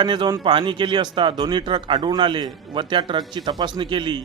पथकाने जाऊन पाहणी केली असता दोन्ही ट्रक आढळून आले व त्या ट्रकची तपासणी केली।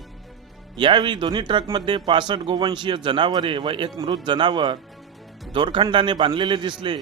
यावेळी दोन्ही ट्रकमध्ये 65 गोवंशीय जनावरे व एक मृत जनावर दोरखंडाने बांधलेले दिसले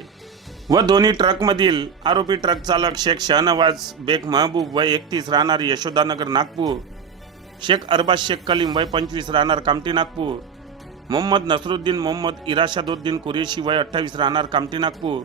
व दोन्ही ट्रकमधील आरोपी ट्रक चालक शेख शहनवाज बेग महबूब वय 31 राहणार यशोदानगर नागपूर, शेख अरबाज शेख कलीम वय 25 राहणार कामठी नागपूर, मोहम्मद नसरुद्दीन मोहम्मद इराशादुद्दीन कुरेशी वय 28 राहणार कामठी नागपूर,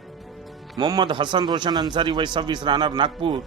मोहम्मद हसन रोशन अन्सारी वय 26 राहणार नागपूर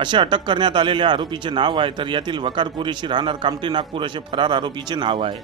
असे अटक करण्यात आलेल्या आरोपीचे नाव आहे। तर यातील वकार कुरेशी राहणार कामठी नागपूर असे फरार आरोपीचे नाव आहे।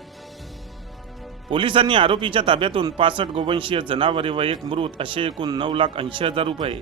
पोलिसांनी आरोपीच्या ताब्यातून 65 गोवंशीय जनावरे व एक मृत असे एकूण 9,80,000 रुपये,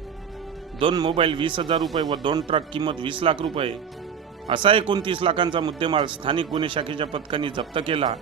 2 मोबाईल 20,000 रुपये व 2 ट्रक किंमत 20 लाख रुपये असा एकूण 30 लाखांचा मुद्देमाल स्थानिक गुन्हे शाखेच्या पथकाने जप्त केला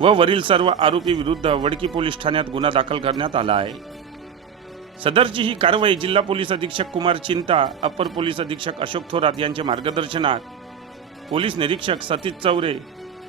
व वरील सर्व आरोपी विरुद्ध वडकी पोलीस ठाण्यात गुन्हा दाखल करण्यात आला आहे। सदरची ही कारवाई जिल्हा पोलीस अधीक्षक कुमार चिंता, अपर पोलीस अधीक्षक अशोक थोरात यांच्या मार्गदर्शनात पोलीस निरीक्षक सतीश चौरे,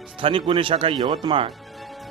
स्थानिक गुन्हे शाखा यवतमाळ,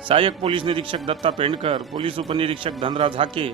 सहाय्यक पोलीस निरीक्षक दत्ता पेंडकर, पोलीस उपनिरीक्षक धनराज हाके,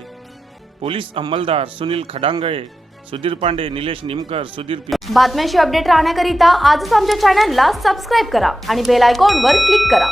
पोलीस अंमलदार सुनील खडांगळे, सुधीर पांडे, निलेश निमकर, सुधीर बातम्यांशी अपडेट राहण्याकरिता आजच आमच्या चॅनलला सबस्क्राइब करा आणि बेल आयकॉनवर क्लिक करा।